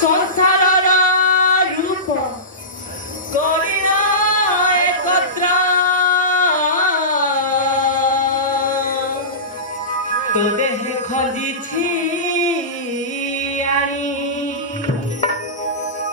संसार रूप करिना एकत्र तो देह खजिछि आनी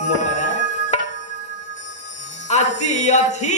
महाराज आसी अछि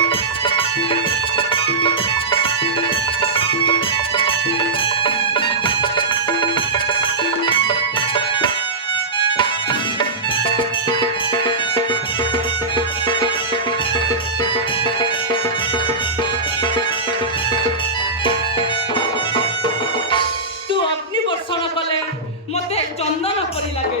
मते चंदन परी लागे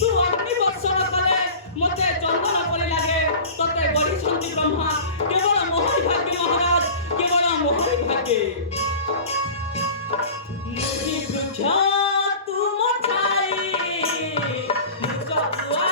तू अग्नि वर्षण कले मते चंदन परी लागे तते गरी छंती ब्रह्मा केवल मोहन भाग्य महाराज केवल मोहन भाग्य मुनि वृक्ष तू मछाई मुझ बुआ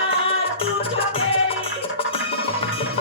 तू छके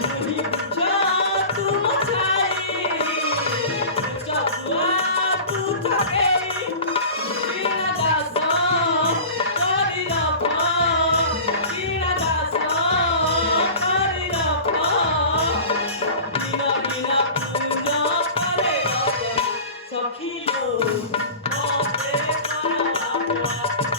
मुनि वृक्ष तू मछाई मुझ बुआ तू छके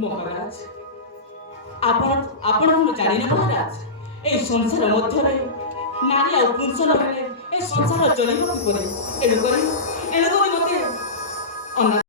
महाराज आपण जानी ना महाराज ए संसार मध्य नारी आ पुरुष नहेले ए संसार चलिब किपरि एणुकरी मते